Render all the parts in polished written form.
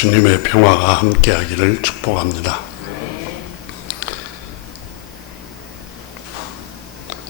주님의 평화가 함께하기를 축복합니다.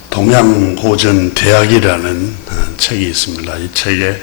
동양고전 대학이라는 책이 있습니다. 이 책에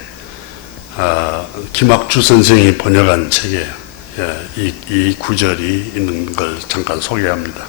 김학주 선생이 번역한 책에 이 구절이 있는 걸 잠깐 소개합니다.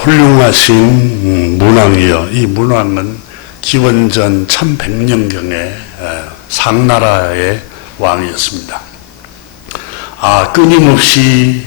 훌륭하신 문왕이여. 이 문왕은 기원전 1100년경에 상나라의 왕이었습니다. 끊임없이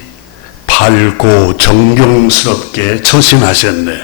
밝고 정경스럽게 처신하셨네.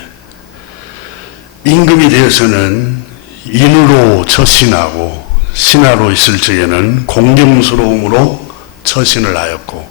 임금이 되어서는 인으로 처신하고 신하로 있을 적에는 공경스러움으로 처신을 하였고,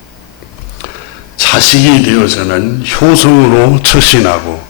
자식이 되어서는 효성으로 처신하고,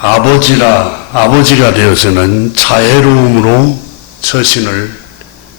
아버지가 되어서는 자애로움으로 처신을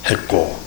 했고,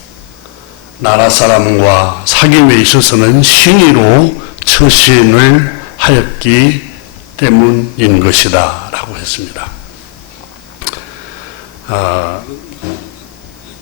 나라 사람과 사귐에 있어서는 신의로 처신을 하였기 때문인 것이다 라고 했습니다.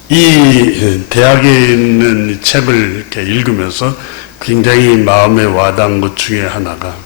이 대학에 있는 책을 이렇게 읽으면서 굉장히 마음에 와닿은 것 중에 하나가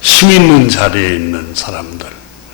힘 있는 자리에 있는 사람들,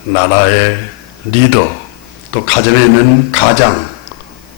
나라의 리더, 또 가정에 있는 가장,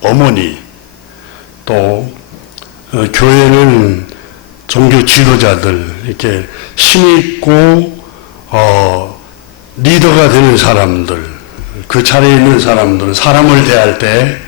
어머니, 또 교회는 종교 지도자들, 이렇게 힘 있고 리더가 되는 사람들, 그 자리에 있는 사람들은 사람을 대할 때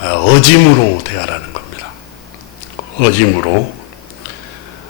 어짐으로 대하라는 겁니다.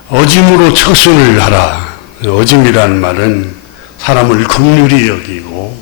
어짐으로 처신을 하라. 어짐이라는 말은 사람을 긍휼히 여기고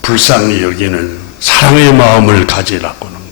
불쌍히 여기는 사랑의 마음을 가지라고 하는 겁니다.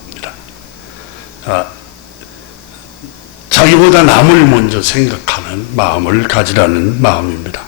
자기보다 남을 먼저 생각하는 마음을 가지라는 마음입니다.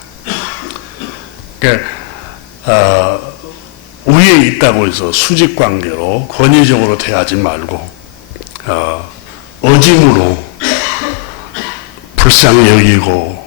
그러니까 위에 있다고 해서 수직관계로 권위적으로 대하지 말고 어짐으로 불쌍히 여기고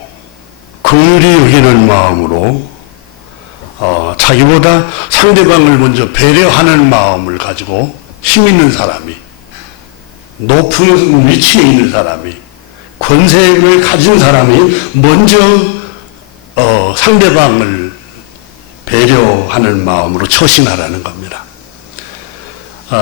긍휼히 여기는 마음으로 자기보다 상대방을 먼저 배려하는 마음을 가지고 힘 있는 사람이, 높은 위치에 있는 사람이, 권세를 가진 사람이 먼저 상대방을 배려하는 마음으로 처신하라는 겁니다.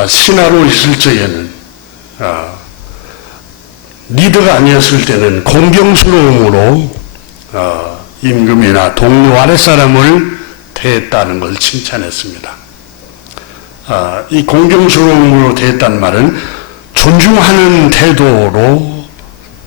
신하로 있을 적에는 리더가 아니었을 때는 공경스러움으로 임금이나 동료 아랫사람을 대했다는 걸 칭찬했습니다. 이 공경스러움으로 대했다는 말은 존중하는 태도로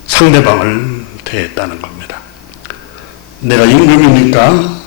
상대방을 대했다는 겁니다. 내가 임금이니까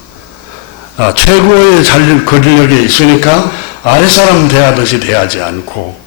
최고의 권력에 있으니까 아랫사람 대하듯이 대하지 않고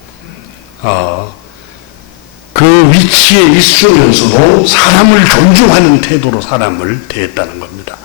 그 위치에 있으면서도 사람을 존중하는 태도로 사람을 대했다는 겁니다.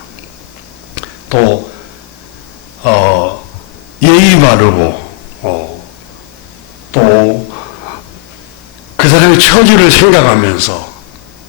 또 예의 바르고 또 그 사람의 처지를 생각하면서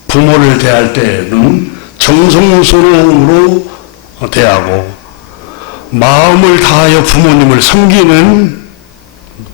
부모를 대할 때는 정성스러움으로 대하고 마음을 다하여 부모님을 섬기는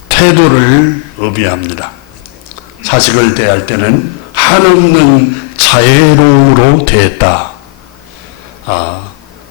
태도를 의미합니다. 자식을 대할 때는 한없는 자애로움으로 대했다.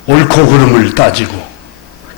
옳고 그름을 따지고,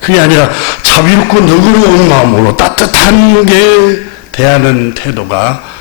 그게 아니라 자비롭고 너그러운 마음으로 따뜻하게 대하는 태도가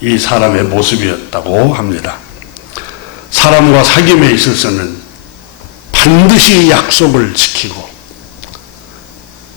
이 사람의 모습이었다고 합니다. 사람과 사귐에 있어서는 반드시 약속을 지키고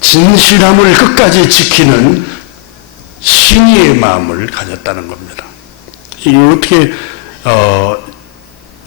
진실함을 끝까지 지키는 신의의 마음을 가졌다는 겁니다. 이게 어떻게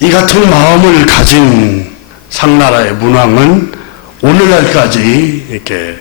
이 같은 마음을 가진 상나라의 문왕은 오늘날까지 이렇게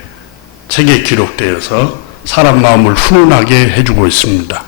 책에 기록되어서 사람 마음을 훈훈하게 해주고 있습니다.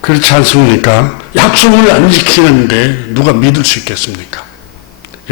그렇지 않습니까? 약속을 안 지키는데 누가 믿을 수 있겠습니까?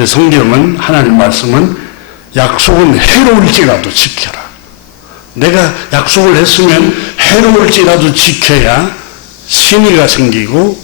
성경은, 하나님 말씀은 약속은 해로울지라도 지켜라. 내가 약속을 했으면 해로울지라도 지켜야 신의가 생기고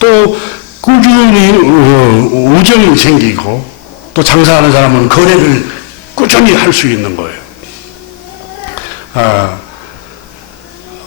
또 꾸준히 우정이 생기고 또 장사하는 사람은 거래를 꾸준히 할 수 있는 거예요.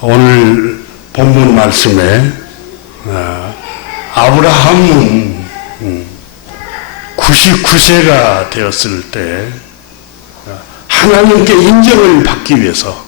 오늘 본문 말씀에 아브라함은 99세가 되었을 때 하나님께 인정을 받기 위해서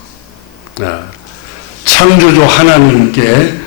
창조주 하나님께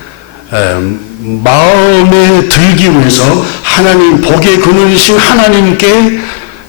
마음에 들기 위해서 하나님 복의 근원이신 하나님께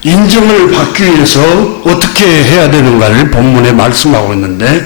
인정을 받기 위해서 어떻게 해야 되는가를 본문에 말씀하고 있는데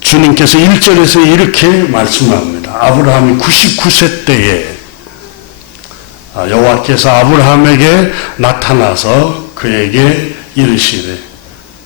주님께서 1절에서 이렇게 말씀합니다. 아브라함이 99세 때에 여호와께서 아브라함에게 나타나서 그에게 이르시되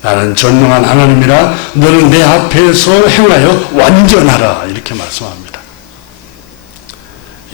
나는 전능한 하나님이라 너는 내 앞에서 행하여 완전하라 이렇게 말씀합니다.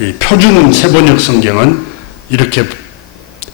이 표준 세번역 성경은 이렇게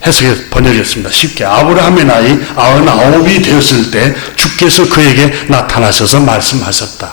해석해 번역했습니다. 쉽게 아브라함의 나이 99이 되었을 때 주께서 그에게 나타나셔서 말씀하셨다.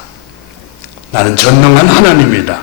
나는 전능한 하나님이다.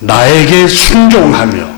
나에게 순종하며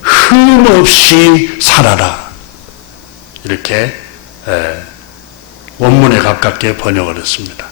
흠없이 살아라. 이렇게 원문에 가깝게 번역을 했습니다.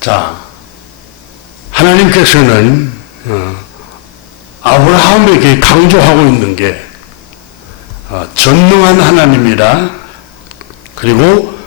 자, 하나님께서는 아브라함에게 강조하고 있는 게 전능한 하나님이라 그리고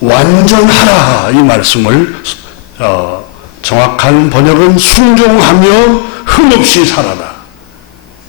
완전하라 이 말씀을 정확한 번역은 순종하며 흠없이 살아라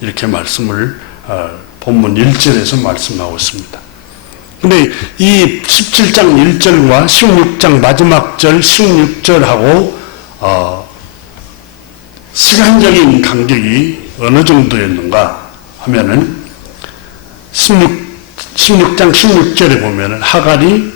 이렇게 말씀을 본문 1절에서 말씀하고 있습니다. 근데 이 17장 1절과 16장 마지막 절 16절하고 시간적인 간격이 어느 정도였는가 하면은 16장 16절에 보면은 하갈이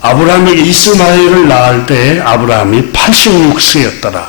아브라함에게 이스마엘을 낳을 때 아브라함이 86세였더라.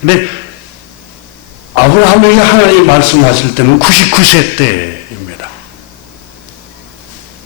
근데 아브라함에게 하나님이 말씀하실 때는 99세 때입니다.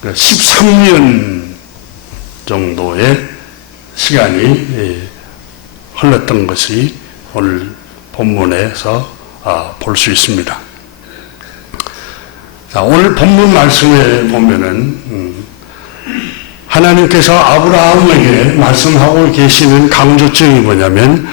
13년 정도의 시간이 흘렀던 것이 오늘 본문에서 볼 수 있습니다. 자, 오늘 본문 말씀에 보면은 하나님께서 아브라함에게 말씀하고 계시는 강조점이 뭐냐면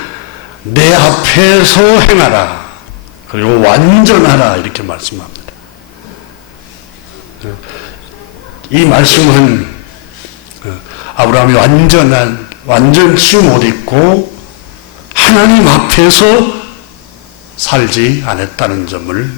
내 앞에서 행하라 그리고 완전하라 이렇게 말씀합니다. 이 말씀은 아브라함이 완전치 못했고 하나님 앞에서 살지 않았다는 점을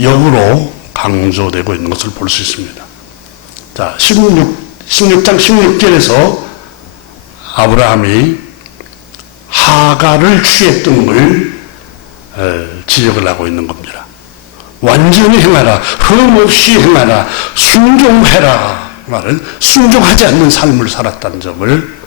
역으로 강조되고 있는 것을 볼 수 있습니다. 자, 16장 16절에서 아브라함이 하갈을 취했던 걸 지적을 하고 있는 겁니다. 완전히 행하라, 흠없이 행하라, 순종해라 말은 순종하지 않는 삶을 살았다는 점을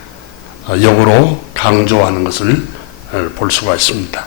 역으로 강조하는 것을 볼 수가 있습니다.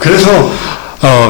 그래서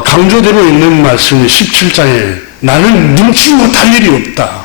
강조되고 있는 말씀이 17장에 나는 능치 못할 일이 없다.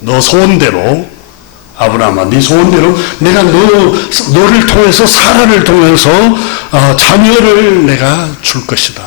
너 소원대로 아브라함아 네 소원대로 내가 너를 통해서 사라를 통해서 자녀를 내가 줄 것이다.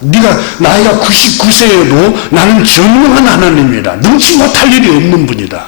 네가 나이가 99세여도 나는 전능한 하나님이다. 능치 못할 일이 없는 분이다.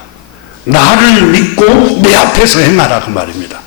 나를 믿고 내 앞에서 행하라 그 말입니다.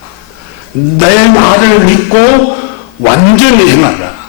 내 말을 믿고 완전히 행하라.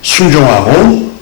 순종하고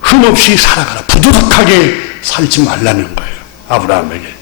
흠없이 살아가라. 부도덕하게 살지 말라는 거예요. 아브라함에게.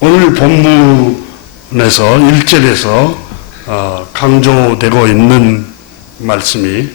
오늘 본문에서 1절에서 강조되고 있는 말씀이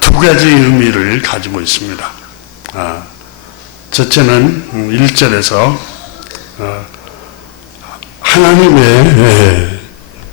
두 가지 의미를 가지고 있습니다. 첫째는 1절에서 하나님의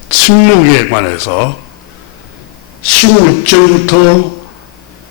침묵에 관해서 16절부터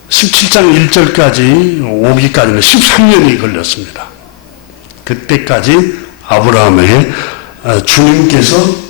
17장 1절까지 오기까지는 13년이 걸렸습니다. 그때까지 아브라함에게 주님께서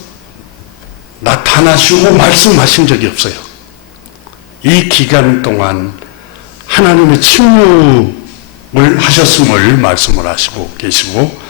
나타나시고 말씀하신 적이 없어요. 이 기간 동안 하나님의 침묵을 하셨음을 말씀을 하시고 계시고,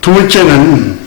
두 번째는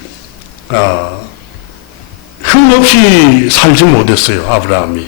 흠없이 살지 못했어요. 아브라함이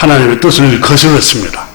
하나님의 뜻을 거스렸습니다.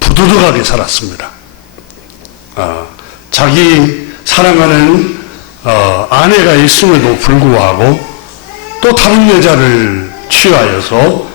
부도덕하게 살았습니다. 자기 사랑하는 아내가 있음에도 불구하고 또 다른 여자를 취하여서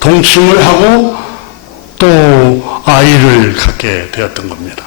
동침을 하고 또 아이를 갖게 되었던 겁니다.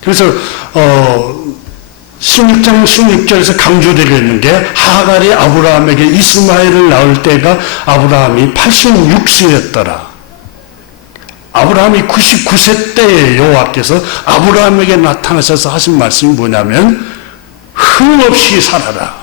그래서 16장 16절에서 강조되고 있는 게 하갈이 아브라함에게 이스마엘을 낳을 때가 아브라함이 86세였더라. 아브라함이 99세 때에 여호와께서 아브라함에게 나타나셔서 하신 말씀이 뭐냐면 흠없이 살아라.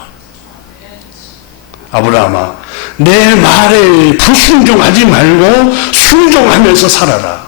아브라함아, 내 말에 불순종하지 말고 순종하면서 살아라.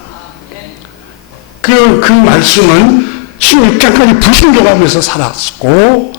그 말씀은 16장까지 불순종하면서 살았고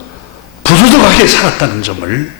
부도덕하게 살았다는 점을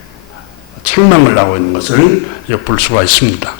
책망을 하고 있는 것을 엿볼 수가 있습니다.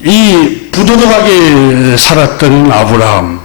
이 부도덕하게 살았던 아브라함,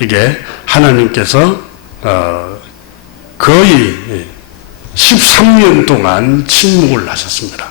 이게 하나님께서 거의 13년 동안 침묵을 하셨습니다.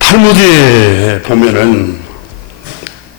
탈무드에 보면은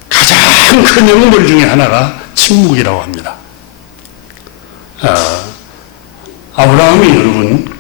가장 큰 영물 중에 하나가 침묵이라고 합니다. 아브라함이 여러분,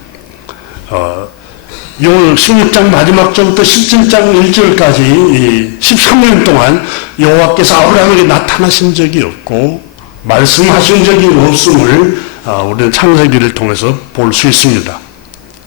16장 마지막 절부터 17장 1절까지 13년 동안 여호와께서 아브라함에게 나타나신 적이 없고 말씀하신 적이 없음을 우리는 창세기를 통해서 볼 수 있습니다.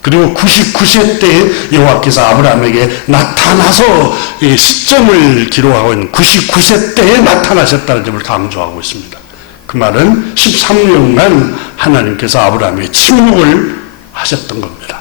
그리고 99세 때 여호와께서 아브라함에게 나타나서 시점을 기록하고 있는 99세 때에 나타나셨다는 점을 강조하고 있습니다. 그 말은 13년간 하나님께서 아브라함에게 침묵을 하셨던 겁니다.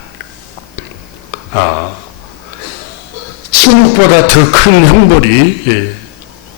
침묵보다 더 큰 형벌이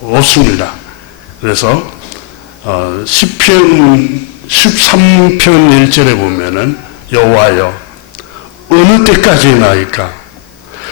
없습니다. 그래서 시편 13편 1절에 보면은 여호와여 어느 때까지나이까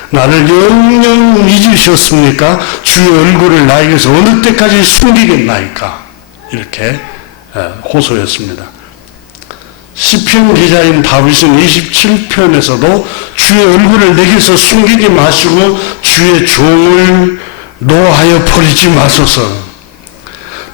나를 영영 잊으셨습니까? 주의 얼굴을 나에게서 어느 때까지 숨기겠나이까? 이렇게 호소했습니다. 시편 기자인 다윗은 27편에서도 주의 얼굴을 내게서 숨기지 마시고 주의 종을 노하여 버리지 마소서.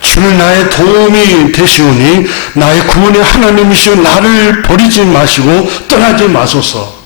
주는 나의 도움이 되시오니 나의 구원의 하나님이시오 나를 버리지 마시고 떠나지 마소서.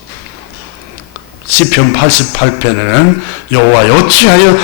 시편 88편에는 여호와여 어찌하여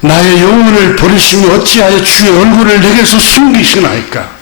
나의 영혼을 버리시며 어찌하여 주의 얼굴을 내게서 숨기시나이까.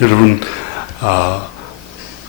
여러분,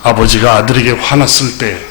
아버지가 아들에게 화났을 때,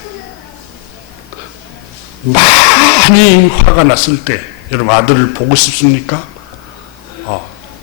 많이 화가 났을 때, 여러분 아들을 보고 싶습니까?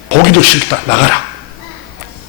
보기도 싫다, 나가라.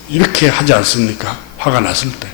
이렇게 하지 않습니까? 화가 났을 때.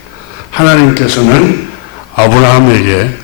하나님께서는 아브라함에게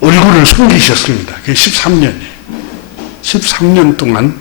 얼굴을 숨기셨습니다. 그게 13년이에요. 13년 동안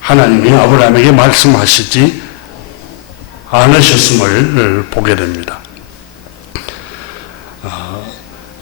하나님이 아브라함에게 말씀하시지 않으셨음을 보게 됩니다.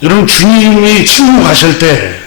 여러분, 주님이 침묵하실 때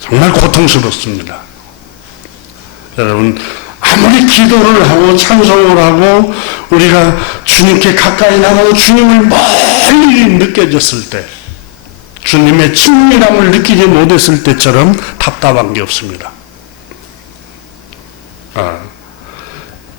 정말 고통스럽습니다. 여러분, 아무리 기도를 하고 찬송을 하고 우리가 주님께 가까이 나가고 주님을 멀리 느껴졌을 때, 주님의 친밀함을 느끼지 못했을 때처럼 답답한 게 없습니다.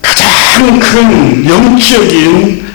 가장 큰 영적인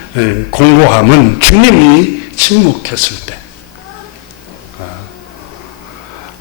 공고함은 주님이 침묵했을 때.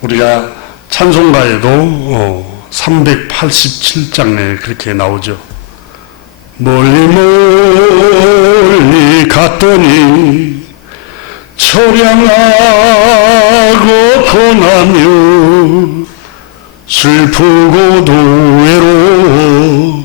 우리가 찬송가에도 387장에 그렇게 나오죠. 멀리 멀리 갔더니 처량하고 고나며 슬프고도 외로워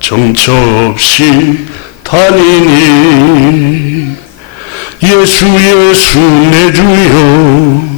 정처 없이 다니니 예수 예수 내 주여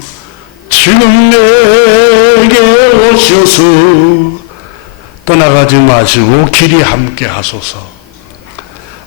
지금 내게 오셔서 떠나가지 마시고 길이 함께 하소서.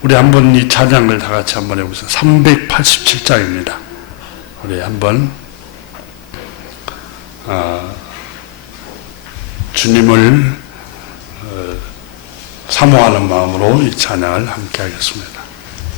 우리 한번 이 찬양을 다 같이 한번 해보세요. 387장입니다. 우리 한번 주님을 사모하는 마음으로 이 찬양을 함께 하겠습니다.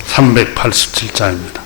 387장입니다.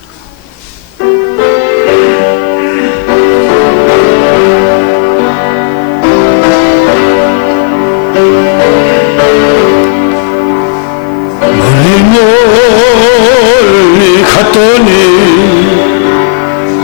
멀리 갔더니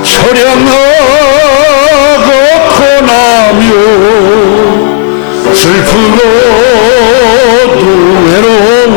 처량하고 고나며 슬프고도 외로워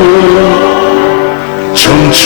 정처없이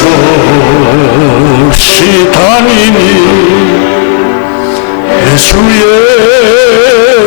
다니니 예수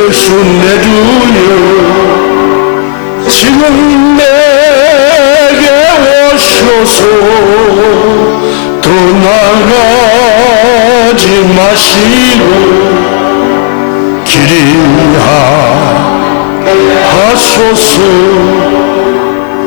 예수 내 주여 지금 내게 오셔서 떠나가지 마시고 길이 하소서.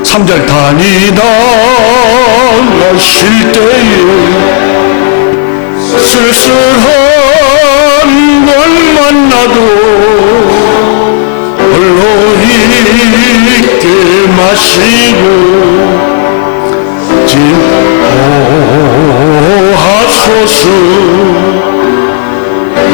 3절 다니다 가실 때에 쓸쓸한 걸 만나도 홀로 있게 마시고 지호하소서.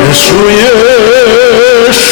예수 예수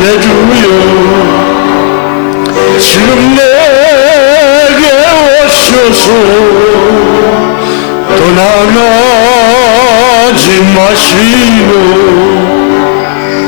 내 주여 지금 내게 오셔서 떠나가지 마시고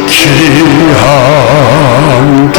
길이 함께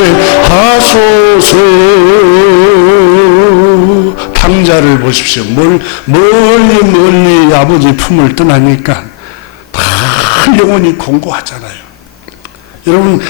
하소서. 탕자를 보십시오. 멀리 아버지 품을 떠나니까 다 영혼이 공고하잖아요. 여러분,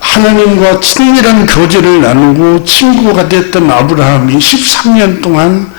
하나님과 친밀한 교제를 나누고 친구가 됐던 아브라함이 13년 동안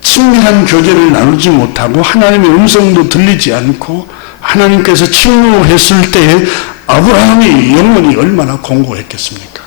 친밀한 교제를 나누지 못하고 하나님의 음성도 들리지 않고 하나님께서 침묵했을 때에 아브라함의 영혼이 얼마나 공고했겠습니까?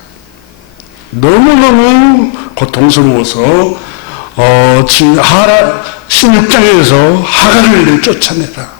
너무너무 고통스러워서 16장에서 하갈을 내쫓아내라.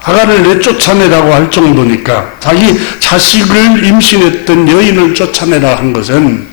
하갈을 내쫓아내라고 할 정도니까 자기 자식을 임신했던 여인을 쫓아내라 한 것은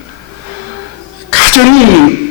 가정이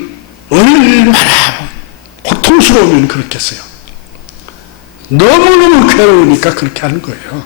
얼마나 고통스러우면 그렇겠어요. 너무너무 괴로우니까 그렇게 하는 거예요.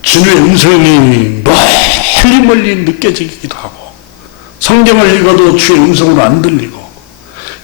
주님의 음성이 멀리 느껴지기도 하고 성경을 읽어도 주의 음성으로 안 들리고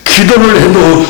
기도를 해도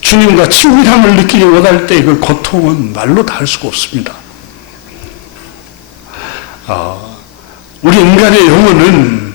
주님과 친밀함을 느끼지 못할 때 그 고통은 말로 다 할 수가 없습니다. 우리 인간의 영혼은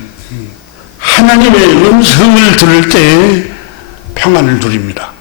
하나님의 음성을 들을 때 평안을 누립니다.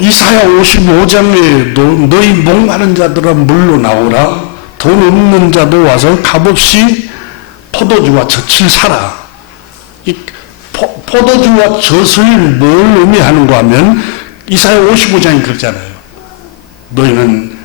이사야 55장에도 너희 목마른 자들아 물로 나오라. 돈 없는 자도 와서 값없이 포도주와 젖을 사라. 이 포도주와 젖을 뭘 의미하는가 하면 이사야 55장이 그러잖아요. 너희는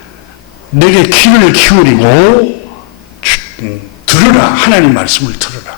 내게 귀를 기울이고 들으라. 하나님 말씀을 들으라.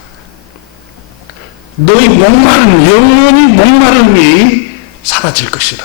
너희 목마른 영혼이 목마름이 사라질 것이다.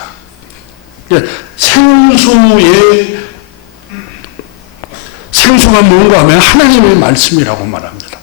생수가 뭔가 하면 하나님의 말씀이라고 말합니다.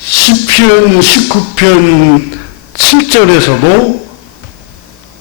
시편 19편 7절에서도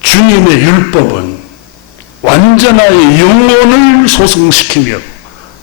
주님의 율법은 완전하여 영혼을 소성시키며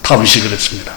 다윗이 그랬습니다.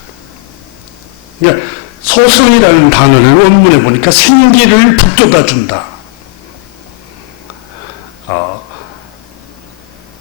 그러니까 소성이라는 단어를 원문에 보니까 생기를 북돋아 준다.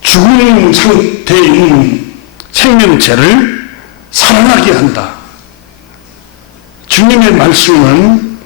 죽은 상태인 생명체를 살아나게 한다. 주님의 말씀은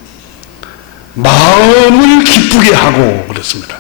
마음을 기쁘게 하고 그랬습니다.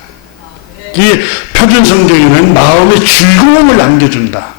이 표준 성경에는 마음의 즐거움을 안겨준다.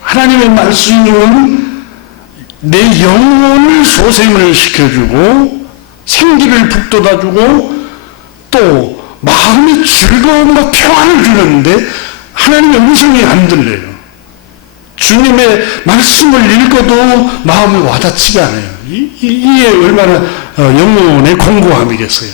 하나님의 말씀은 내 영혼을 소생을 시켜주고 생기를 북돋아주고 또 마음의 즐거움과 평안을 주는데 하나님의 음성이 안 들려요. 주님의 말씀을 읽어도 마음이 와닿지가 않아요. 이게 얼마나 영혼의 공고함이겠어요.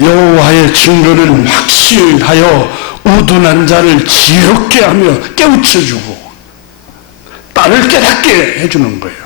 여호와의 증거를 확실하여 우둔한 자를 지혜롭게 하며 깨우쳐주고 딸을 깨닫게 해주는 거예요.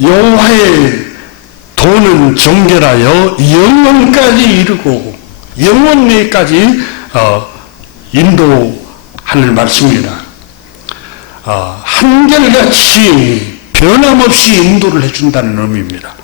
여호와의 도는 정결하여 영원까지 이르고 영원에까지 인도하는 말씀입니다. 한결같이 변함없이 인도를 해준다는 의미입니다.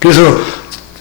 그래서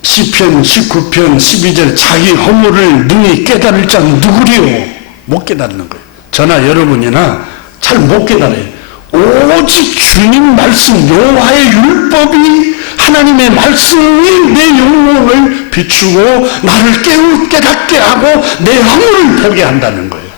시편 19편 12절 자기 허물을 능히 깨달을 자 누구리요? 못 깨닫는 거예요. 저나 여러분이나 잘 못 깨달아요. 오직 주님 말씀 여호와의 율법이 하나님의 말씀이 내 영혼을 비추고 나를 깨닫게 하고 내 허물을 보게 한다는 거예요.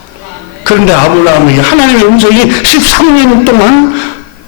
그런데 아브라함에게 하나님의 음성이 13년 동안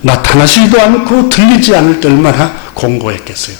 나타나지도 않고 들리지 않을 때 얼마나 공고했겠어요.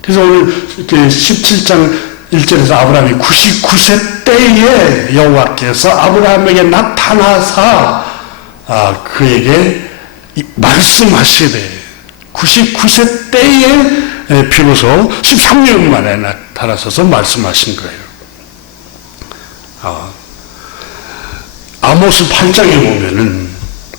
그래서 오늘 17장 1절에서 아브라함이 99세 때에 여호와께서 아브라함에게 나타나사 그에게 말씀하시되 99세 때에 비로소 13년 만에 나타나셔서 말씀하신 거예요. 아모스 8장에 보면은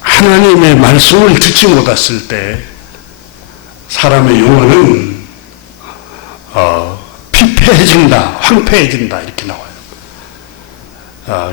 하나님의 말씀을 듣지 못했을 때 사람의 영혼은 피폐해진다, 황폐해진다 이렇게 나와요.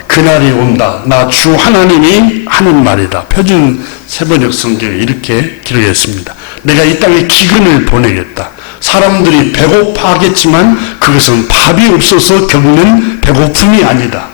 그날이 온다. 나 주 하나님이 하는 말이다. 표준 세번역 성경에 이렇게 기록했습니다. 내가 이 땅에 기근을 보내겠다. 사람들이 배고파하겠지만 그것은 밥이 없어서 겪는 배고픔이 아니다.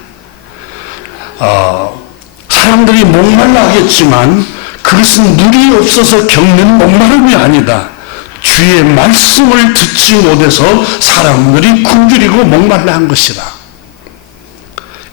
사람들이 목말라 하겠지만 그것은 물이 없어서 겪는 목마름이 아니다. 주의 말씀을 듣지 못해서 사람들이 굶주리고 목말라 한 것이다.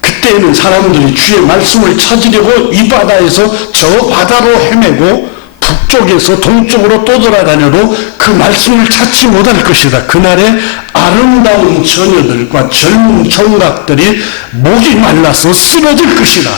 그때는 사람들이 주의 말씀을 찾으려고 이 바다에서 저 바다로 헤매고 북쪽에서 동쪽으로 떠돌아다녀도 그 말씀을 찾지 못할 것이다. 그날에 아름다운 처녀들과 젊은 총각들이 목이 말라서 쓰러질 것이다.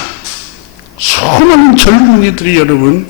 수많은 젊은이들이 여러분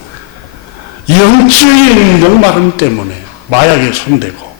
영적인 목마름 때문에 마약에 손대고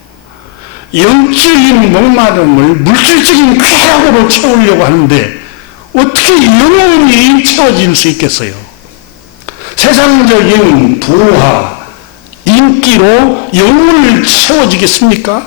영적인 목마름을 물질적인 쾌락으로 채우려고 하는데 어떻게 영혼이 채워질 수 있겠어요? 세상적인 부와 인기로 영혼을 채워지겠습니까?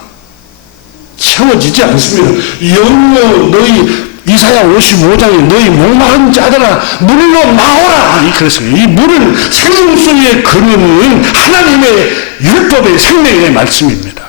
채워지지 않습니다. 영혼 너희 이사야 55장에 너희 목마른 자들아 물로 나오라 그랬습니다. 이 물은 생명수에 그르는 하나님의 율법의 생명의 말씀입니다.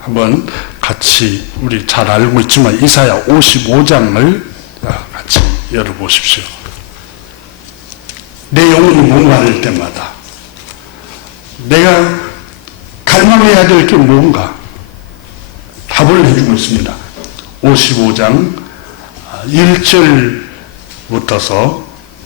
한번 같이 우리 잘 알고 있지만 이사야 55장을 같이 열어보십시오. 내 영혼이 목마를 때마다 내가 갈망해야 될 게 뭔가 답을 해주고 있습니다. 55장 1절부터서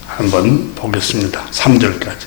한번 보겠습니다. 3절까지.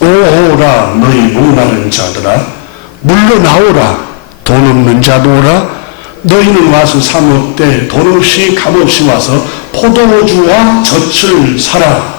오라 너희 목마른 자들아 물로 나오라. 돈 없는 자도 오라. 너희는 와서 삼업 때 돈 없이 값 없이 와서 포도주와 젖을 사라.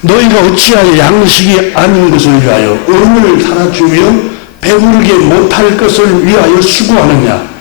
너희가 어찌하여 양식이 아닌 것을 위하여 은을 살아주며 배부르게 못할 것을 위하여 수고하느냐.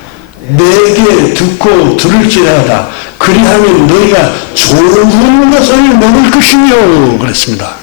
내게 듣고 들을지라다. 그리하면 너희가 좋은 것을 먹을 것이며 그랬습니다.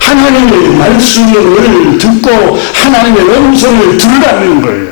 하나님의 말씀을 듣고 하나님의 음성을 들으라는 거예요.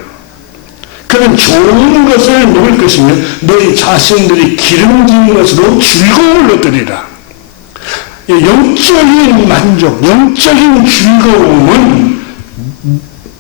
그는 좋은 것을 먹을 것이며 너희 자신들이 기름진 것으로 즐거움을 얻으리라. 영적인 만족, 영적인 즐거움은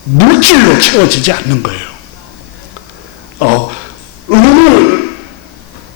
물질로 채워지지 않는 거예요.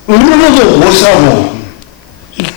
은으로도 못 사고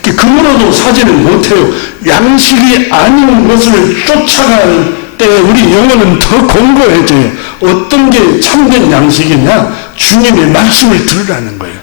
금으로도 사지를 못해요. 양식이 아닌 것을 쫓아갈 때 우리 영혼은 더 공고해져요. 어떤 게 참된 양식이냐? 주님의 말씀을 들으라는 거예요.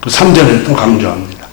그 3절에 또 강조합니다.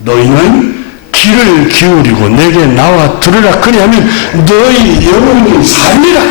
너희는 귀를 기울이고 내게 나와 들으라. 그리하면 너희 영혼이 살리라.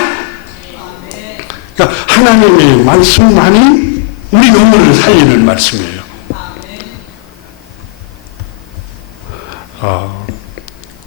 그러니까 하나님의 말씀만이 우리 영혼을 살리는 말씀이에요.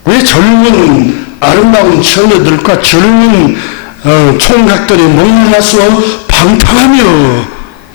왜 젊은 아름다운 처녀들과 젊은 총각들이 목말라서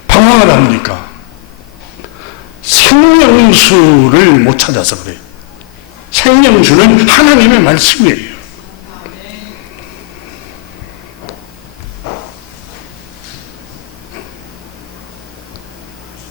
방황을 합니까? 생명수를 못 찾아서 그래요. 생명수는 하나님의 말씀이에요.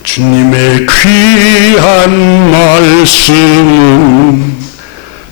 주님의 귀한 말씀은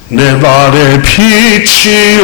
내 발의 빛이요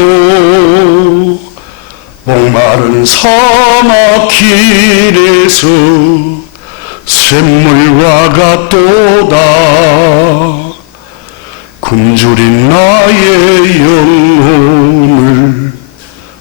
목마른 사막 길에서 샘물과 같도다. 굶주린 나의 영혼을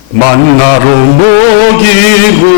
만나로 먹이고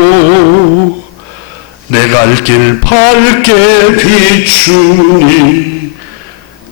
내 갈 길 밝게 비추니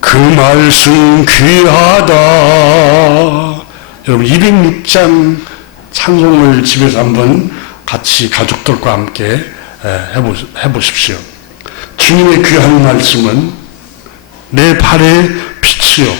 그 말씀 귀하다. 여러분 206장 찬송을 집에서 한번 같이 가족들과 함께 해보십시오. 주님의 귀한 말씀은 내 발의 빛이요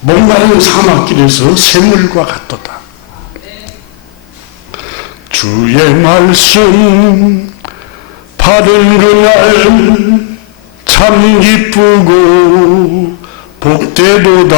목마른 사막길에서 샘물과 같도다. 주의 말씀 받은 그날 참 기쁘고 복되도다.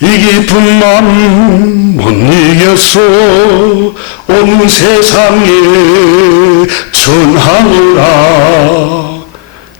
이 기쁜 맘 못 이겨서 온 세상에 전하노라.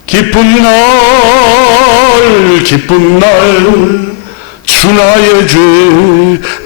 기쁜 날 주 나의 죄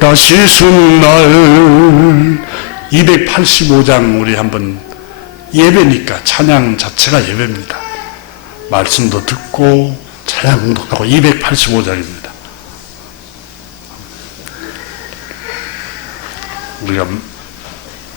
다 씻은 날. 285장 우리 한번 예배니까 찬양 자체가 예배입니다. 말씀도 듣고 찬양도 하고 285장입니다. 우리가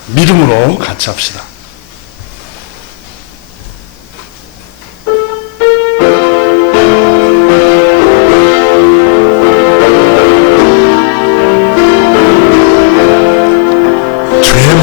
믿음으로 같이 합시다.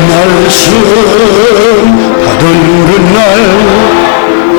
말씀 받은 그날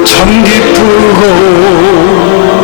참 기쁘고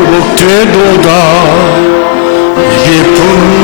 복되도다. 이 기쁜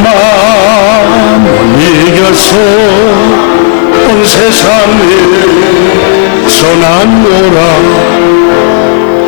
마음 못 이겨서 온 세상에 전하노라.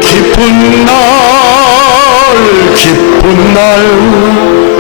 기쁜 날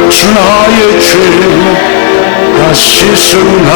주 나의 죄 다 씻은 날.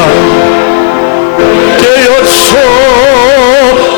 깨어서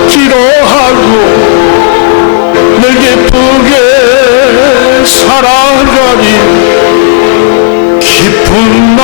기도하고 늘 기쁘게 살아가리. 기쁜 날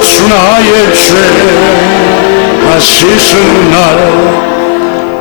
주 나의 죄 다 씻은 날.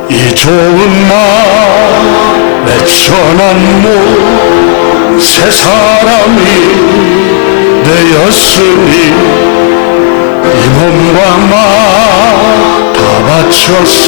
이 좋은 날 내 천한 몸 새 사람이 되었으니 이 몸과 마 다 바쳐서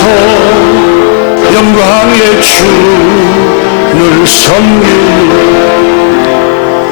영광의 주를 섬기니.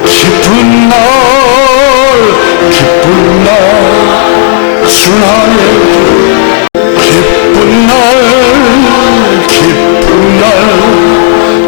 기쁜 날 주 나의 기쁜 날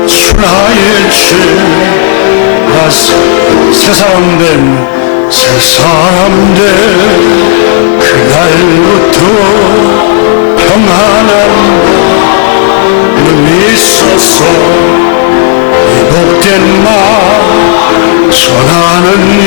주 나의 죄 다 새 사람 된 그날부터 평안한 늘 있어서 이 복된 마 전하는 일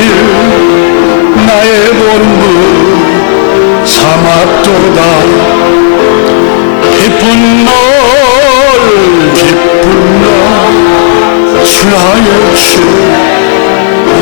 나의 본분 삼았도다. 기쁜 날 주 나의 죄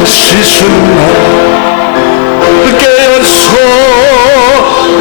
씻은 날. 깨어서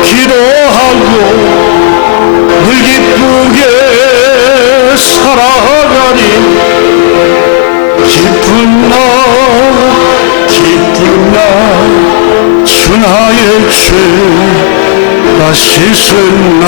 기도하고 늘 기쁘게 살아가리. 기쁜 날 주 나의 죄 다 씻은 날.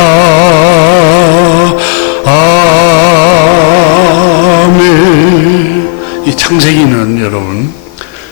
아멘. 이 창세기는 여러분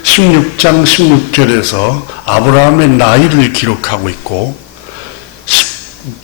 16장 16절에서 아브라함의 나이를 기록하고 있고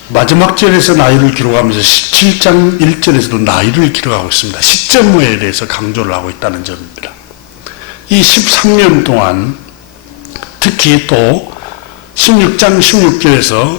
마지막 절에서 나이를 기록하면서 17장 1절에서도 나이를 기록하고 있습니다. 시점에 대해서 강조를 하고 있다는 점입니다. 이 13년 동안 특히 또 16장 16절에서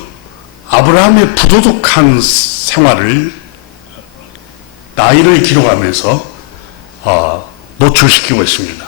아브라함의 부도덕한 생활을 나이를 기록하면서 노출시키고 있습니다.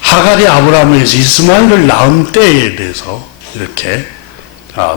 하갈이 아브라함에게서 이스마엘을 낳은 때에 대해서 이렇게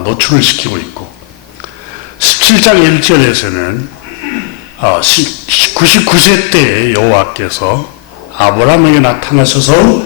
노출을 시키고 있고 17장 1절에서는 99세 때에 여호와께서 아브라함에게 나타나셔서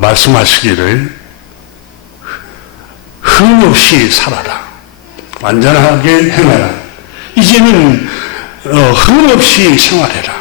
말씀하시기를 흠없이 살아라. 완전하게 행하라. 이제는 흠없이 생활해라.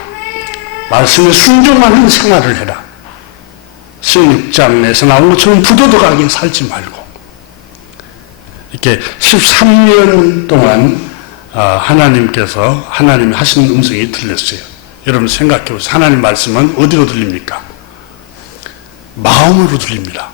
말씀에 순종하는 생활을 해라. 16장에서 나온 것처럼 부도덕하게 살지 말고 이렇게 13년 동안 하나님께서 하나님이 하시는 음성이 들렸어요. 여러분 생각해 보세요. 하나님 말씀은 어디로 들립니까? 마음으로 들립니다.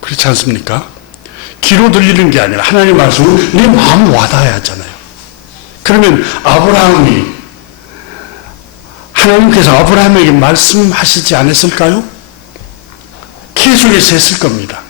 그렇지 않습니까? 귀로 들리는 게 아니라 하나님 말씀은 내 마음 와닿아야 하잖아요. 그러면 하나님께서 아브라함에게 말씀하시지 않았을까요? 계속해서 했을 겁니다.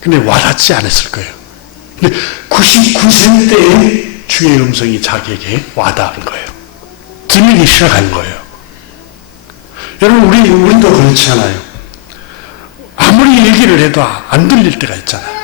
근데 와닿지 않았을 거예요. 근데 99세 때에 주의 음성이 자기에게 와닿은 거예요. 들리기 시작한 거예요. 여러분, 우리도 그렇지 않아요? 아무리 얘기를 해도 안 들릴 때가 있잖아요.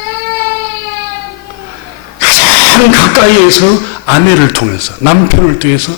가장 가까이에서 아내를 통해서, 남편을 통해서,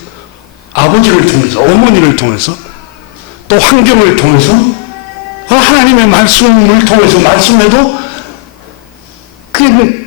아버지를 통해서, 어머니를 통해서, 또 환경을 통해서, 하나님의 말씀을 통해서 말씀해도 그냥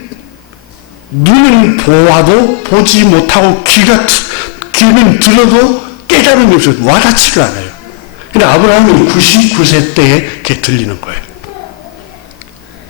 눈은 보아도 보지 못하고 귀는 들어도 깨달음이 없어요. 와닿지가 않아요. 근데 아브라함은 99세 때에 그게 들리는 거예요.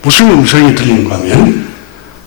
무슨 음성이 들리는가 하면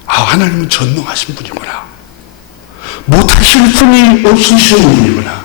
하나님은 전능하신 분이구나. 못하실 분이 없으신 분이구나.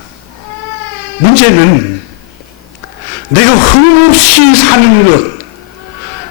문제는 내가 흠없이 사는 것,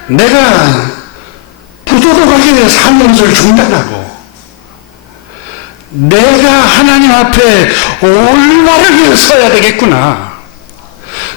내가 부도덕하게 사는 것을 중단하고 내가 하나님 앞에 올바르게 서야 되겠구나.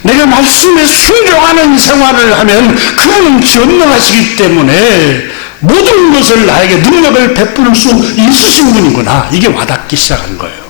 내가 말씀에 순종하는 생활을 하면 그분은 전능하시기 때문에 모든 것을 나에게 능력을 베풀 수 있으신 분이구나. 이게 와닿기 시작한 거예요.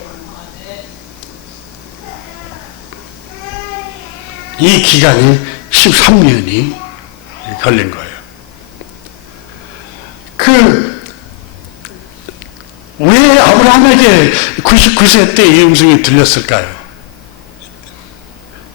이 기간이 13년이 걸린 거예요. 왜 아브라함에게 99세 때 이 음성이 들렸을까요?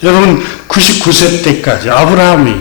여러분, 99세 때까지 아브라함이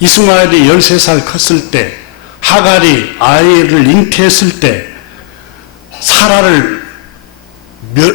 이스마엘이 13살 컸을 때, 하갈이 아이를 잉태했을 때 사라를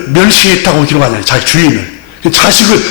멸시했다고 기록하잖아요. 자기 주인을.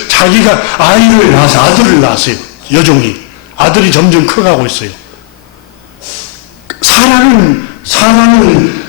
자기가 아이를 낳아서 아들을 낳았어요. 여종이. 아들이 점점 커가고 있어요. 사라는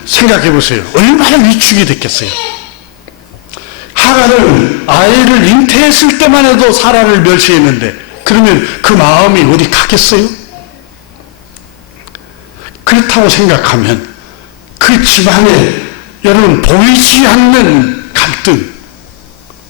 생각해 보세요. 얼마나 위축이 됐겠어요. 하갈은 아이를 잉태했을 때만 해도 사라를 멸시했는데 그러면 그 마음이 어디 가겠어요? 그렇다고 생각하면 그 집안에 여러분 보이지 않는 갈등,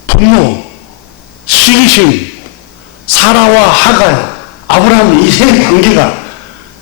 분노, 시기심, 사라와 하갈, 아브라함 이 세 관계가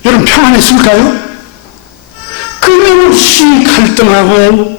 여러분 평안했을까요? 끊임없이 갈등하고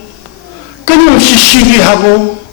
끊임없이 시기하고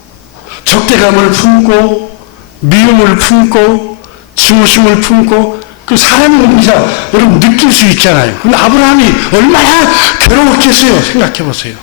적대감을 품고 미움을 품고 증오심을 품고 그 사람의 의미사 여러분 느낄 수 있잖아요. 근데 아브라함이 얼마나 괴로웠겠어요. 생각해 보세요.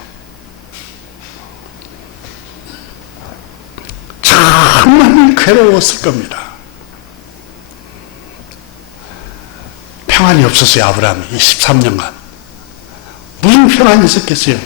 정말 괴로웠을 겁니다. 평안이 없었어요. 아브라함이 13년간 무슨 평안이 있었겠어요.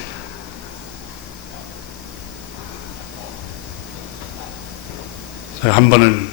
한 번은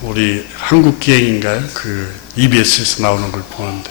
우리 한국기행인가요? 그 EBS에서 나오는 걸 보는데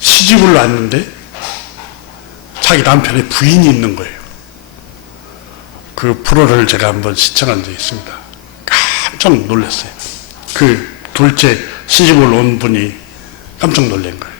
시집을 왔는데 자기 남편의 부인이 있는 거예요. 그 프로를 제가 한번 시청한 적이 있습니다. 깜짝 놀랐어요. 그 둘째 시집을 온 분이 깜짝 놀란 거예요.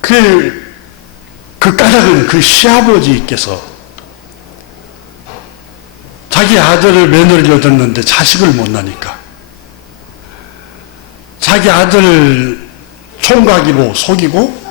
그 까닭은 그 시아버지께서 자기 아들을 며느리를 얻었는데 자식을 못 낳으니까 자기 아들 총각이고 속이고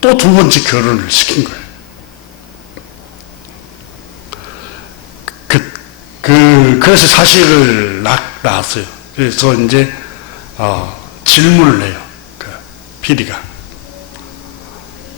또 두 번째 결혼을 시킨 거예요. 그래서 자식을 낳았어요. 그래서 이제 질문을 해요. 피디가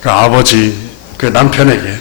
아버지 남편에게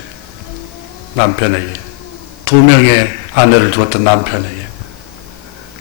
두 명의 아내를 두었던 남편에게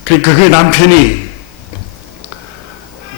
그 남편이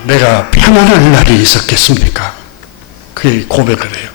내가 편안할 날이 있었겠습니까? 그 고백을 해요.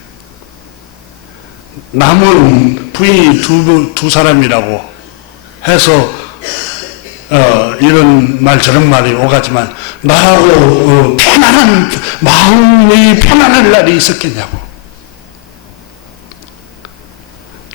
남은 부인이 두 사람이라고 해서 이런 말 저런 말이 오가지만 나하고 편안한 마음이 편안할 날이 있었겠냐고.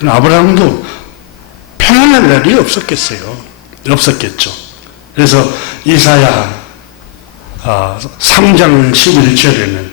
아브라함도 편안할 날이 없었겠죠. 그래서 이사야 3장 11절에는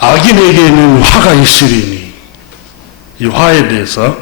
악인에게는 화가 있으리니, 이 화에 대해서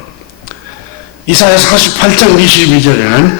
이사야 48장 22절에는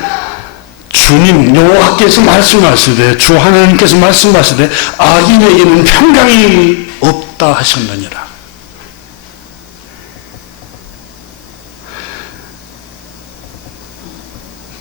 주님 여호와께서 말씀하시되, 주 하나님께서 말씀하시되 악인에게는 평강이 없다 하셨느니라.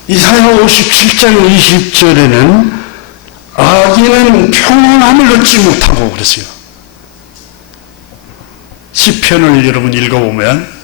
이사야 57장 20절에는 악인은 평안함을 얻지 못하고 그랬어요. 시편을 여러분 읽어보면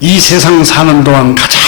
이 세상 사는 동안 가장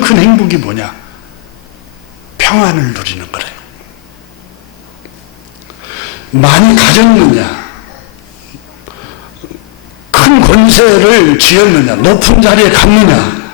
큰 행복이 뭐냐? 평안을 누리는 거래요. 많이 가졌느냐? 큰 권세를 쥐었느냐? 높은 자리에 갔느냐?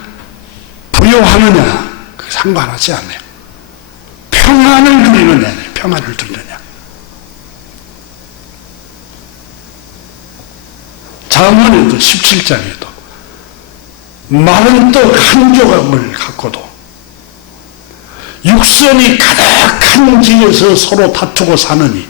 부여하느냐? 상관하지 않아요. 평안을 누리느냐, 평안을 누리느냐. 잠언에도 17장에도 마른 떡 한 조각을 갖고도 육선이 가득한 집에서 서로 다투고 사느니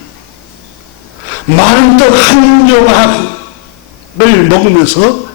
마른 떡 한 조각을 먹으면서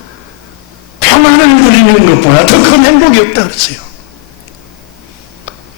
평안을 누리는 것보다 더 큰 행복이 없다 그랬어요.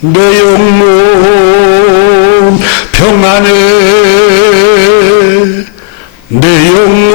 내 영혼 평안해, 내 영혼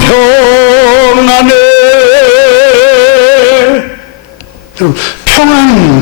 평안해.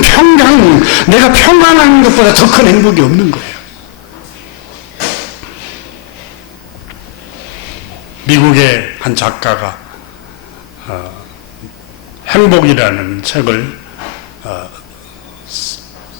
평강, 내가 평안한 것보다 더 큰 행복이 없는 거예요. 미국의 한 작가가 행복이라는 책을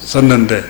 썼는데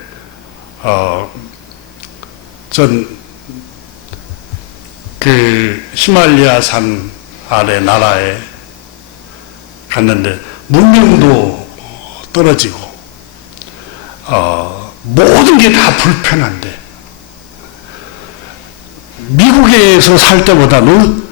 전 그 히말라야 산 아래 나라에 갔는데 문명도 떨어지고 모든 게 다 불편한데 미국에서 살 때보다는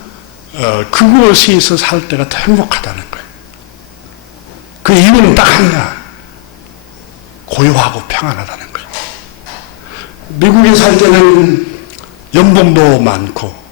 그곳에서 살 때가 더 행복하다는 거예요. 그 이유는 딱 하나, 고요하고 평안하다는 거예요. 미국에 살 때는 연봉도 많고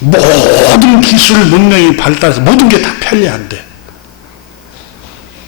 모든 기술 문명이 발달해서 모든 게 다 편리한데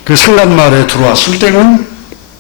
그 상간마을에 들어왔을 때는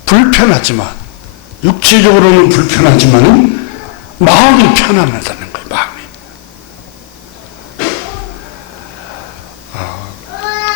불편하지만, 육체적으로는 불편하지만 마음이 편안하다는 거예요. 마음이.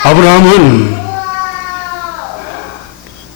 아브라함은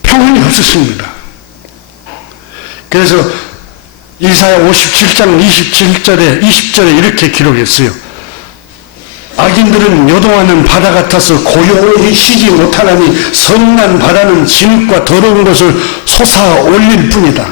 평안이 없었습니다. 그래서 이사야 57장 20절에 이렇게 기록했어요. 악인들은 요동하는 바다 같아서 고요히 쉬지 못하나니 선난 바다는 진흙과 더러운 것을 솟아 올릴 뿐이다.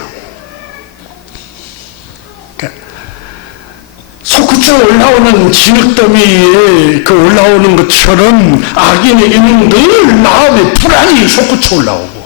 그러니까 솟구쳐 올라오는 진흙더미에 그 올라오는 것처럼 악인에게는 늘 마음에 불안이 솟구쳐 올라오고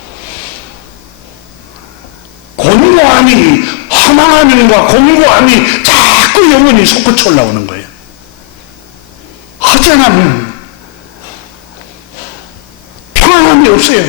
곤고함이, 허망함과 곤고함이 자꾸 영혼이 솟구쳐 올라오는 거예요. 허전함, 평안함이 없어요.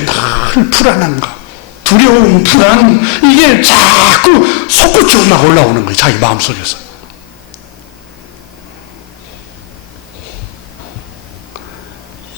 늘 불안함과 두려움, 불안, 이게 자꾸 솟구쳐 올라오는 거예요. 자기 마음속에서.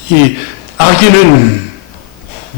이 악인은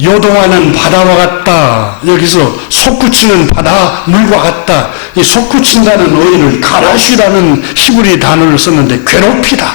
요동하는 바다와 같다. 여기서 솟구치는 바다 물과 같다. 이 솟구친다는 어휘를 가라쉬라는 히브리 단어를 썼는데 괴롭히다.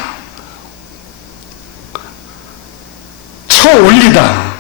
쳐올리다.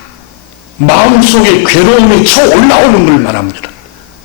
마음속에 괴로움이 쳐올라오는 걸 말합니다.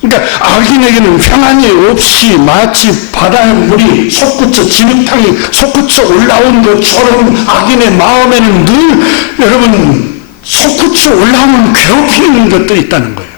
그러니까 악인에게는 평안이 없이 마치 바다의 물이 솟구쳐 진흙탕이 솟구쳐 올라온 것처럼 악인의 마음에는 늘 여러분 솟구쳐 올라오는 괴롭히는 것들이 있다는 거예요.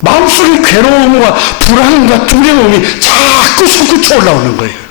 마음속에 괴로움과 불안과 두려움이 자꾸 솟구쳐 올라오는 거예요.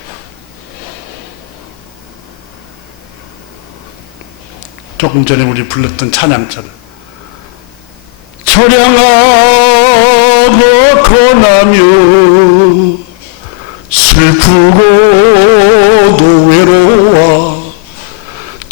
조금 전에 우리 불렀던 찬양처럼 처량하고 고나며 슬프고도 외로워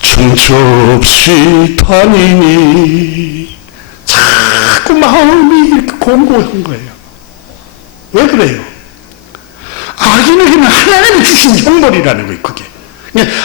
정처 없이 다니니 자꾸 마음이 이렇게 공고한 거예요. 왜 그래요? 악인에게는 하나님이 주신 형벌이라는 거예요. 그게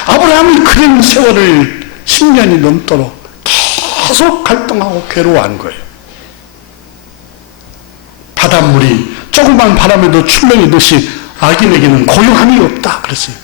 아브라함이 그런 세월을 10년이 넘도록 계속 갈등하고 괴로워한 거예요. 바닷물이 조그만 바람에도 출렁이듯이 악인에게는 고요함이 없다 그랬어요.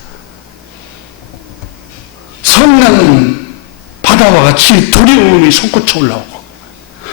선한 바다와 같이 두려움이 솟구쳐 올라오고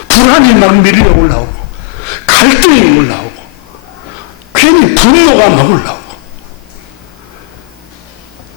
불안이 막 밀려 올라오고 갈등이 올라오고 괜히 분노가 막 올라오고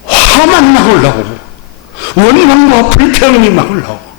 화만 막 올라오고 원망과 불평이 막 올라오고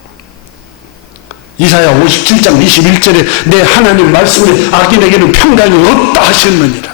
이사야 57장 21절에 내 하나님 말씀에 악인에게는 평강이 없다 하셨느니라.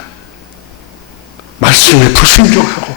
말씀에 불순종하고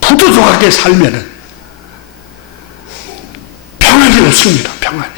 부도덕하게 살면은 평안이 없습니다. 평안이.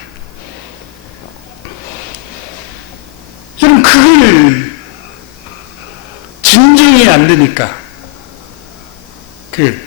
여러분 그걸 진정이 안 되니까 그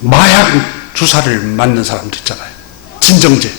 마약 주사를 맞는 사람도 있잖아요. 진정제.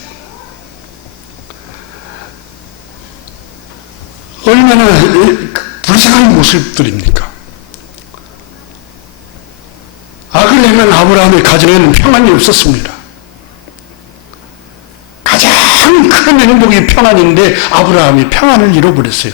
얼마나 불쌍한 모습들입니까? 악을 행한 아브라함의 가정에는 평안이 없었습니다. 가장 큰 행복이 평안인데 아브라함이 평안을 잃어버렸어요.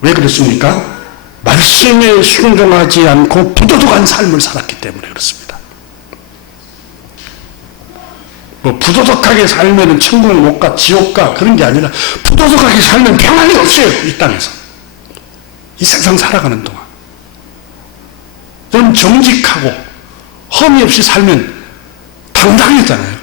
왜 그렇습니까? 말씀에 순종하지 않고 부도덕한 삶을 살았기 때문에 그렇습니다. 뭐 부도덕하게 살면 천국을 못 가, 지옥 가 그런 게 아니라 부도덕하게 살면 평안이 없어요. 이 땅에서. 이 세상 살아가는 동안. 좀 정직하고 험이 없이 살면 당당하잖아요.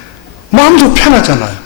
마음도 편하잖아요.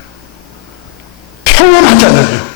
평안하잖아요.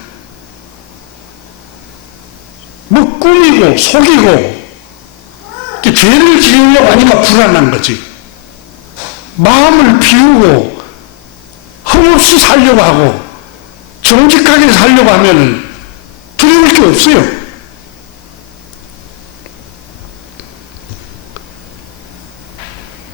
뭐 꾸미고 속이고 죄를 지으려고 하니까 불안한 거지. 마음을 비우고 흠없이 살려고 하고 정직하게 살려고 하면 두려울 게 없어요.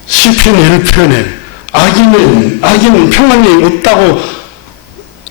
시편 1편에 악인은 평안이 없다고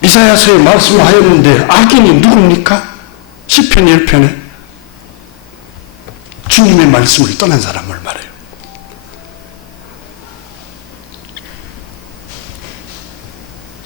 이사야서에 말씀하였는데 악인이 누굽니까? 시편 1편에 주님의 말씀을 떠난 사람을 말해요.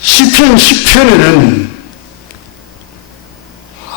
시편 10편에는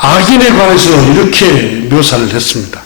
악인에 관해서 이렇게 묘사를 했습니다.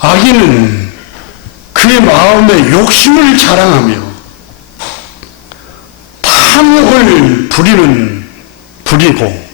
악인은 그의 마음에 욕심을 자랑하며 탐욕을 부리고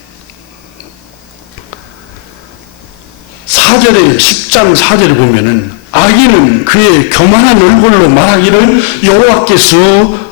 4절에 10장 4절에 보면은 악인은 그의 교만한 얼굴로 말하기를 여호와께서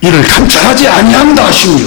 이를 감찰하지 아니한다 하시며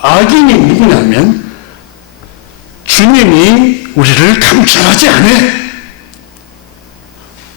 악인이 누구냐면 주님이 우리를 감찰하지 않아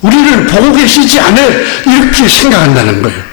우리를 보고 계시지 않아 이렇게 생각한다는 거예요.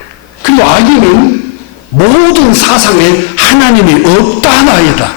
그리고 악인은 모든 사상에 하나님이 없다 하나이다.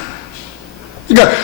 그러니까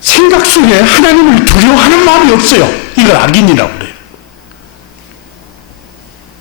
생각 속에 하나님을 두려워하는 마음이 없어요. 이걸 악인이라고 그래요.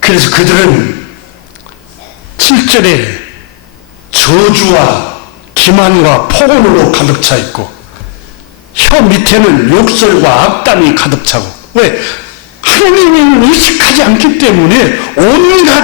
그래서 그들은 7절에 저주와 기만과 폭언으로 가득 차 있고 혀 밑에는 욕설과 악담이 가득 차고 왜? 하나님을 의식하지 않기 때문에 온갖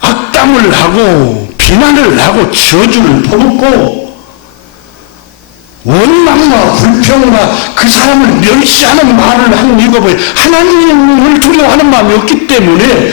악담을 하고 비난을 하고 저주를 퍼붓고 원망과 불평과 그 사람을 멸시하는 말을 하는 이유가 뭐예요? 하나님을 두려워하는 마음이 없기 때문에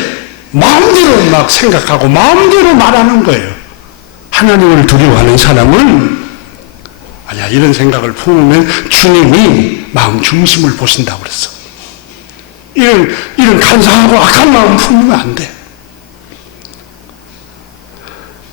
마음대로 막 생각하고 마음대로 말하는 거예요. 하나님을 두려워하는 사람은 아니야, 이런 생각을 품으면 주님이 마음 중심을 보신다고 그랬어. 이런 간사하고 악한 마음 품으면 안 돼.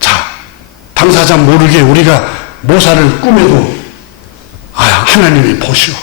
자, 당사자 모르게 우리가 모사를 꾸며도 하나님이 보시오.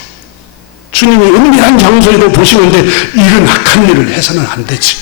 주님이 은밀한 장소에도 보시는데 이런 악한 일을 해서는 안 되지.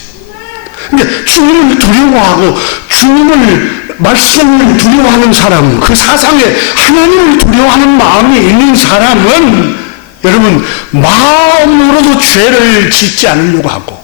그러니까 주님을 두려워하고 주님을 말씀을 두려워하는 사람, 그 사상에 하나님을 두려워하는 마음이 있는 사람은 여러분 마음으로도 죄를 짓지 않으려고 하고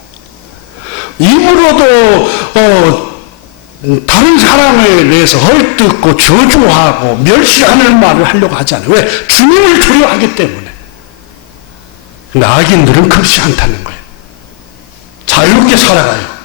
입으로도 다른 사람에 대해서 헐뜯고 저주하고 멸시하는 말을 하려고 하지 않아요. 왜? 주님을 두려워하기 때문에. 근데 악인들은 그렇지 않다는 거예요. 자유롭게 살아가요.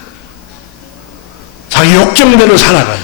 자기 욕정대로 살아가요.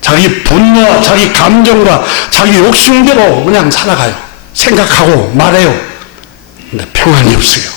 자기 분노와 자기 감정과 자기 욕심대로 그냥 살아가요. 생각하고 말해요. 근데 평안이 없어요.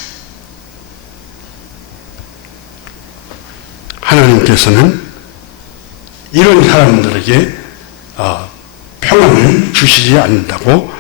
하나님께서는 이런 사람들에게 평안을 주시지 않는다고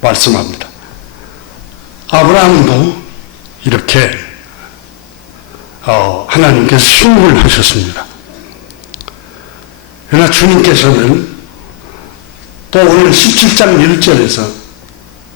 말씀합니다. 아브라함도 이렇게 하나님께서 신고를 하셨습니다. 그러나 주님께서는 또 오늘 17장 1절에서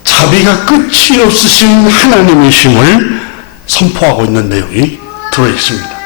자비가 끝이 없으신 하나님이심을 선포하고 있는 내용이 들어있습니다.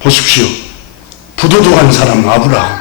보십시오. 부도덕한 사람 아브라함,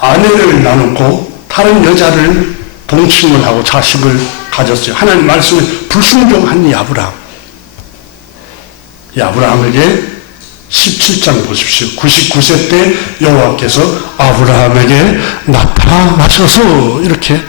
아내를 나누고 다른 여자를 동침을 하고 자식을 가졌어요. 하나님 말씀에 불순종한 이 아브라함. 이 아브라함에게 17장 보십시오. 99세 때 여호와께서 아브라함에게 나타나셔서 이렇게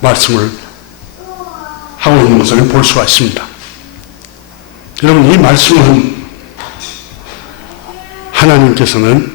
말씀을 하고 있는 것을 볼 수가 있습니다. 여러분, 이 말씀은 하나님께서는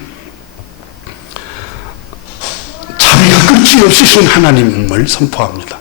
자비가 끝이 없으신 하나님을 선포합니다.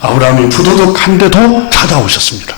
아브라함이 부도덕한데도 찾아오셨습니다.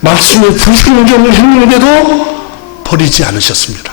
말씀에 불순종을 했는데도 버리지 않으셨습니다.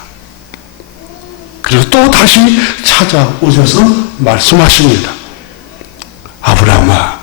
그리고 또 다시 찾아오셔서 말씀하십니다. 아브라함아,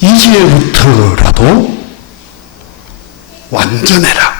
이제부터라도 완전해라.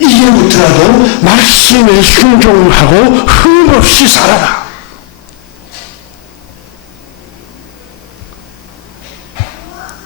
이제부터라도 말씀에 순종하고 흠없이 살아라.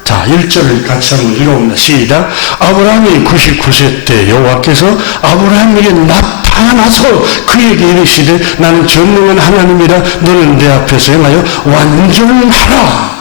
자, 1절을 같이 한번 읽어봅니다. 시작. 아브라함이 99세 때 여호와께서 아브라함에게 나타나서 그에게 이르시되 나는 전능한 하나님이라 너는 내 앞에서 행하여 완전하라.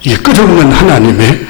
이게 끝없는 하나님의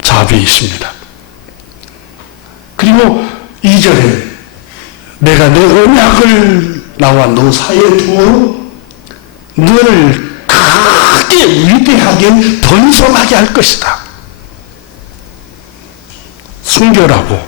자비이십니다. 그리고 2절에 내가 내 언약을 나와 너 사이에 두어 너를 크게 위대하게 번성하게 할 것이다. 순결하고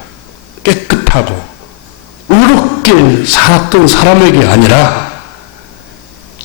깨끗하고 의롭게 살았던 사람에게 아니라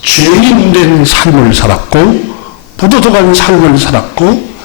죄인된 삶을 살았고 부도덕한 삶을 살았고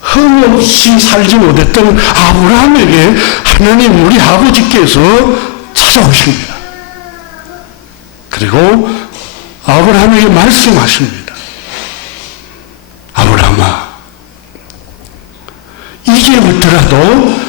흠없이 살지 못했던 아브라함에게 하나님 우리 아버지께서 찾아오십니다. 그리고 아브라함에게 말씀하십니다. 아브라함아, 이제부터라도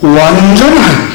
완전한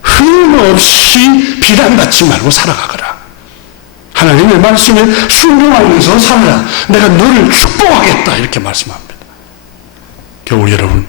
흠없이 비난받지 말고 살아가거라. 하나님의 말씀에 순종하면서 살아라. 내가 너를 축복하겠다. 이렇게 말씀합니다. 겨우 여러분,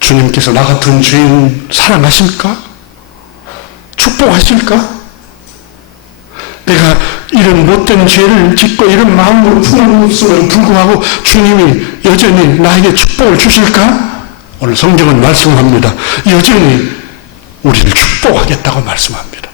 주님께서 나 같은 죄인 사랑하실까? 축복하실까? 내가 이런 못된 죄를 짓고 이런 마음으로 품었음에도 불구하고 주님이 여전히 나에게 축복을 주실까? 오늘 성경은 말씀합니다. 여전히 우리를 축복하겠다고 말씀합니다.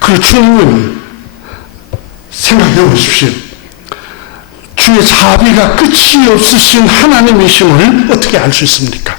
그 주님은 생각해 보십시오. 주의 자비가 끝이 없으신 하나님이심을 어떻게 알 수 있습니까?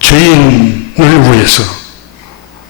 죄인을 위해서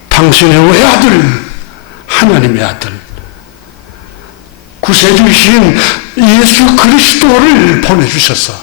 당신의 외아들, 하나님의 아들, 구세주이신 예수 그리스도를 보내주셔서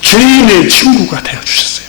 죄인의 친구가 되어주셨어요.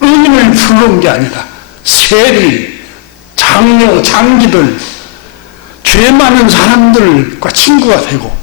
의인을 부른 게 아니라 세리, 장녀, 장기들, 죄 많은 사람들과 친구가 되고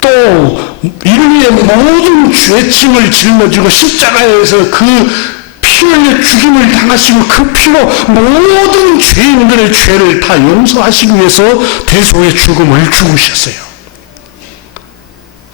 또 인류의 모든 죄짐을 짊어지고 십자가에서 그 피 흘려 죽임을 당하시고 그 피로 모든 죄인들의 죄를 다 용서하시기 위해서 대속의 죽음을 죽으셨어요.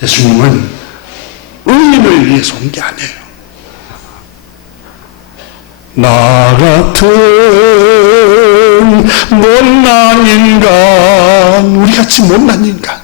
예수님은 의인을 위해서 온 게 아니에요. 나 같은 못난 인간, 우리같이 못난 인간,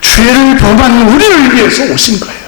죄를 범한 우리를 위해서 오신 거예요.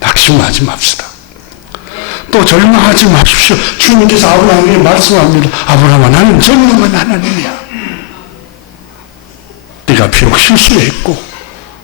낙심하지 맙시다. 또 절망하지 마십시오. 주님께서 아브라함에게 말씀합니다. 아브라함아, 나는 전능한 하나님이야. 네가 비록 실수했고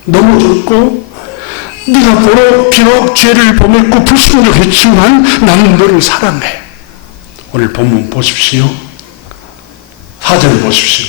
넘어졌고 네가 비록 죄를 범했고 불순종했지만 나는 너를 사랑해. 오늘 본문 보십시오. 4절 보십시오.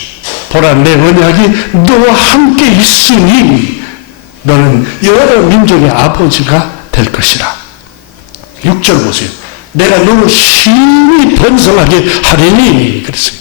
보라, 내 언약이 너와 함께 있으니 너는 여러 민족의 아버지가 될 것이라. 6절 보세요. 내가 너를 심히 번성하게 하리니 그랬어요.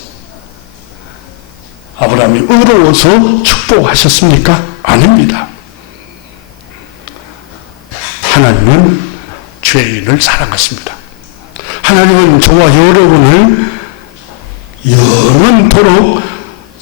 아브라함이 의로워서 축복하셨습니까? 아닙니다. 하나님은 죄인을 사랑하십니다. 하나님은 저와 여러분을 영원토록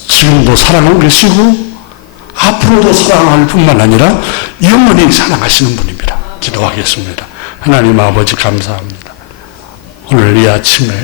지금도 사랑하고 계시고 앞으로도 사랑할 뿐만 아니라 영원히 사랑하시는 분입니다. 기도하겠습니다. 하나님 아버지 감사합니다. 오늘 이 아침에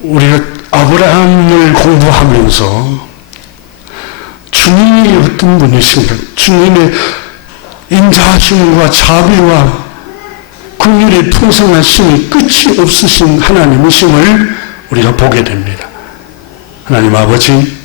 우리가 아브라함을 공부하면서 주님이 어떤 분이신가, 주님의 인자하심과 자비와 긍휼의 풍성하심이 끝이 없으신 하나님이심을 우리가 보게 됩니다. 하나님 아버지,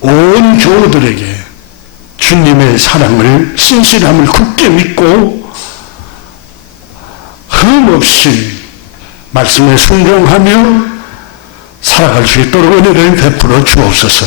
온 교우들에게 주님의 사랑을, 신실함을 굳게 믿고 흠없이 말씀에 순종하며 살아갈 수 있도록 은혜를 베풀어 주옵소서.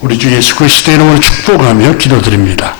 우리 주 예수 그리스도의 이름으로 축복하며 기도드립니다.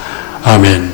아멘.